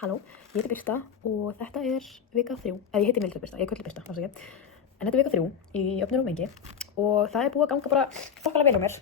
Halló, ég heiti Birta og þetta er vika 3, eða ég heiti Mildred Birta, ég er kölluð Birta, en þetta er vika 3 í Öfnir og Mengi og það er búið að ganga bara þokkalega vel á mér.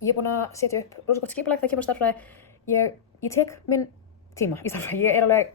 Ég er búin að setja upp rosa gott skipulag þegar kemur að stærðfræði. Ég tek minn tíma í stærðfræði, ég er alveg,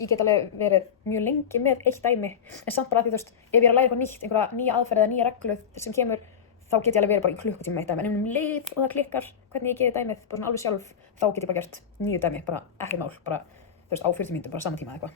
ég get alveg verið mjög lengi með eitt dæmi, en samt bara því, ef ég er að læra eitthvað nýtt, einhverja nýja aðferð eða nýja reglu sem kemur, þá get ég alveg verið bara í klukkutíma með eitt dæmi, en leið og það klikkar hvernig ég geri dæmið, bara svona alveg sjálf, þá get ég bara gert 9 dæmi, bara ekkert mál, bara á 40 mínútum, bara sama tíma eða eitthvað.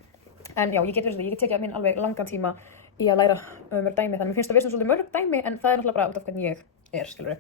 En já, ég get tekið minn alveg langan tíma í að læra mörg dæmi, þannig mér finnst það svolítið mörg dæmi, en það er náttúrulega bara út af hvernig ég er, skilurðu.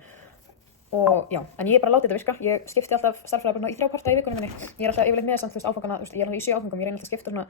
Og já, en ég bara látið þetta virka, ég skipti alltaf stærðfræði bara í 3 parta í vikunum minni. Ég er alltaf yfirleitt með samt, áfangana, ég er náttúrulega í 7 áfangum, ég reyni alltaf að skipta svona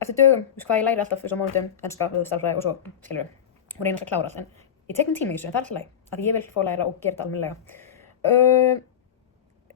eftir dögum, hvað ég læri alltaf á mánudum, enska, stærðfræði og svo, skilurðu. Hún reyni alltaf að klára allt, en ég tek minn tíma í þessu, en það er alltaf læg, að ég vil fá að læra og gera þetta almennilega.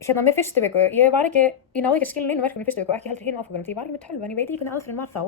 Hérna með fyrstu viku, ég náði ekki að skilja neinu verkefni í fyrstu viku og ekki heldur hinum áfangunum, því ég var ekki með tölvu, en ég veit ekki hvernig aðferðin var þá.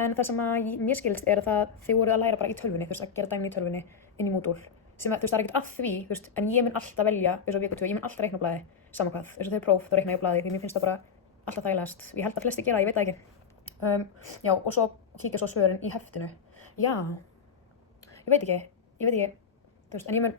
En það sem mér skilst er að þið voruð að læra bara í tölvunni, að gera dæmin í tölvunni inn í Moodle, sem það er ekkert að því, en ég mun alltaf velja, eins og viku 2, ég mun alltaf reikna á blaði, sama hvað, eins og þegar próf, þá reikna ég á blaði, því mér finnst það bara alltaf þægilegast. Ég held að flestir gera það, ég veit það ekki. Já, og svo kíkja svo svörin í heftinu. Já, ég veit ekki, en ég mun,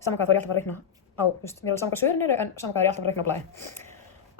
sama hvað þá er ég alltaf að reikna á, mér er alveg sama hvað svörin eru, en sama hvað er ég alltaf að reikna á blaði.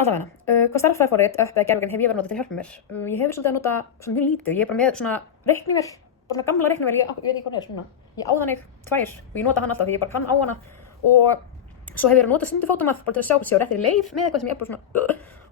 Alltaf hana. Hvað stærðfræðiforrit upp eða gerðvíkinn hef ég verið að nota til að hjálpa mér? Ég hef svolítið að nota svona mjög lítið, ég er bara með svona reiknivél, bara svona gamla reiknivél, ég veit ekki hvað hún er, svona. Ég á þannig 2 og ég nota hann alltaf því ég bara kann á hana og svo hef ég verið að nota stundum Photomath bara til að sjá hvað sé á réttri leið með eitthvað sem ég er bara svona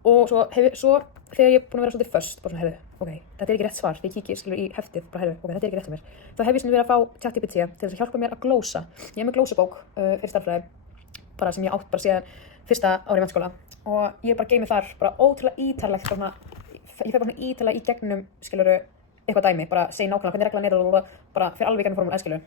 og svo þegar ég er búin að vera svolítið föst, bara svona, heyrðu, ok, þetta er ekki rétt svar, því ég kíki skilur í heftið, bara heyrðu, ok, þetta er ekki rétt fyrir mér. Þá hef ég svona verið að fá ChatGPT til þess að hjálpa mér að glósa. Ég er með glósubók fyrir stærðfræði, bara sem ég átt bara síðan fyrsta ári í menntaskóla og ég bara geymi þar bara ótrúlega ítarlegt, bara svona, ég fer bara svona ítarlega í gegnum, skiluru, eitthvað dæmi, bara segi nákvæmlega hvernig reglan er og bara fyrir alveg í gegnum formúlu, skiluru.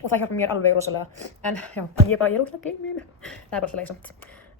Og það hjálpa mér alveg rosalega, en já, ég er ótrúlega geymin, það er bara alltaf leið samt.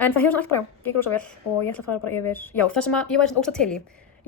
En það hefur svona allt bara, já, gekk rosa vel og ég ætla að fara bara yfir, já, það sem ég væri svona ósað til í,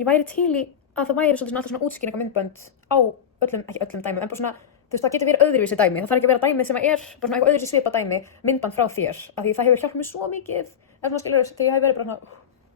ég væri til í að það væri svolítið alltaf svona útskýringarmyndbönd á ekki öllum dæmum, en bara svona, það getur verið öðruvísi dæmi, það þarf ekki að vera dæmi sem er bara svona eitthvað öðruvísi svipað dæmi, myndband frá þér, af því það hefur hjálpað mér svo mikið, eða svona skilur, þegar ég hef verið bara svona,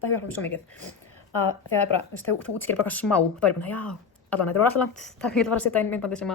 það hefur hjálpað mér svo mikið, að þegar það er bara, þú útskýrir bara eitthvað smá, þá er ég bara, já, allan, þetta var alltaf langt, takk, ég ætla að fara að setja inn myndbandi sem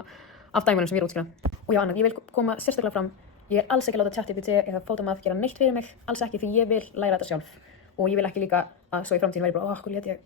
af dæmunum sem ég er útskýra. Og já, annað, ég vil koma sérstaklega fram, ég er alls ekki að láta ChatGPT eða Photomath gera neitt fyrir mig, alls ekki, því ég vil læra þetta sjálf. Og ég vil ekki líka að svo í framtíðin verði bara, hvað lét ég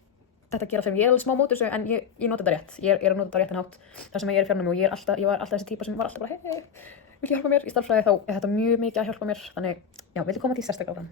þetta gera fyrir mig, ég er alveg smá mót þessu, en ég nota þetta rétt, ég er að nota þetta réttan hátt, þar sem ég er í fjarnámi og ég var alltaf þessi típa sem var alltaf bara, hei, vil ég hjálpa mér í stærðfræði, þá er þetta mjög mikið að hjálpa mér, þannig, já, viltu koma því sérstaklega áfram.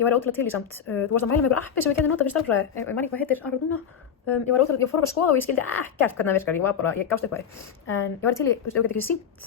Ég væri ótrúlega til í samt, þú varst að mæla með einhver appi sem við getum notað fyrir stærðfræði, ég man ekki hvað heitir akkurat núna, ég fór að skoða og ég skildi ekkert hvernig það virkar, ég gafst upp á því, en ég væri til í, ef við getum ekki sýnt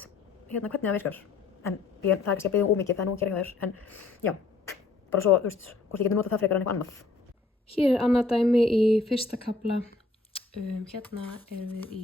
hérna hvernig það virkar, en það er kannski að biðja ómikið, það nú gera hjá þér, en já, bara svo, hvort ég geti notað það frekar en eitthvað annað. Hér er annað dæmi í fyrsta kafla, hérna erum við í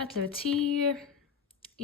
11.10,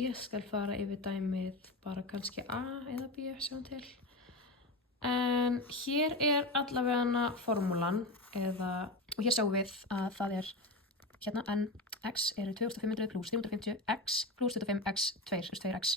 ég skal fara yfir dæmið bara kannski A eða B, sjáum til. En hér er allavega formúlan og hér sjáum við að það er hérna nx eru 2500 pluss 350x pluss 25x 2x.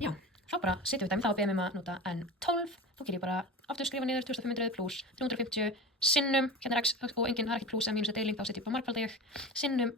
Já, þá bara setjum við dæmi, þá beðum við að nota n12, þá ger ég bara aftur skrifa niður 2500 pluss 350 sinnum, hérna er x og enginn, það er ekki pluss en mínus er deiling, þá setjum ég bara margfalda ég, sinnum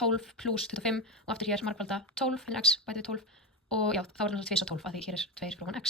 12 pluss 25 og aftur hér margfalda 12, hérna x bætið 12 og já, þá er það 2 12 að því hér er 2 fyrir x.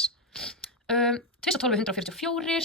2 12 er 144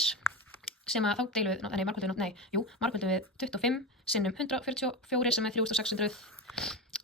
sem að þá deilum við, margföldum við 25 sinnum 144 sem er 3600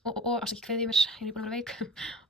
og afsaki kveðið mér, ég er búin að vera veik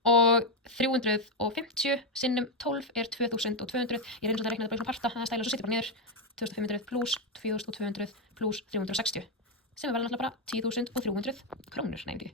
og 350 sinnum 12 er 2200, ég reyndi svolítið að reikna þetta bara í svona parta, það er stæla og svo setjum bara niður 2500 pluss 4200 pluss 360 sem er vel náttúrulega bara 10.300 krónur, nei ekki,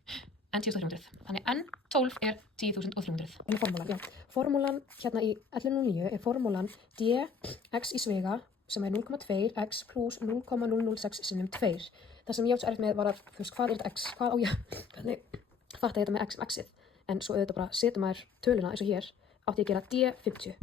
en 10.300, þannig n12 er 10.300. En formúlan, já, formúlan hérna í 11.09 er formúlan dx í svega sem er 0,2x pluss 0,006 sinnum 2. Það sem ég átt svo erfitt með var að, hvað er þetta x, hvað á ég, hvernig fatta ég þetta með x-axið, en svo auðvitað bara setur maður töluna eins og hér, átti ég að gera d50.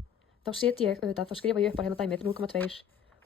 Þá set ég auðvitað, þá skrifa ég upp bara hérna dæmið 0,2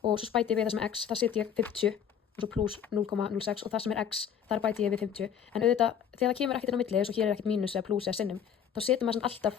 og svo spæti ég við það sem er x, það set ég 50 og svo pluss 0,06 og það sem er x, þar bæti ég við 50. En auðvitað, þegar það kemur ekkert inn á milli, eins og hér er ekkert mínus eða pluss eða sinnum, þá setur maður alltaf,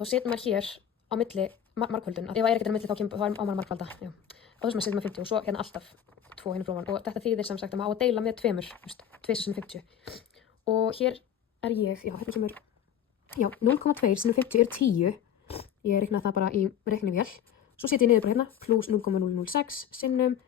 hér á milli margföldun. Ef það er ekkert inn á milli þá á maður margfalda, já. Og þess að maður setur maður 50 og svo hérna alltaf 2 hérna fróman og þetta þýðir sem sagt að maður á að deila með 2, þú veist, 2 sinnum 50. Og hér er ég, já, hérna kemur, já, 0,2 sinnum 50 er 10. Ég reikna það bara í reiknivél. Svo setjum ég niður bara hérna, plus 0,006 sinnum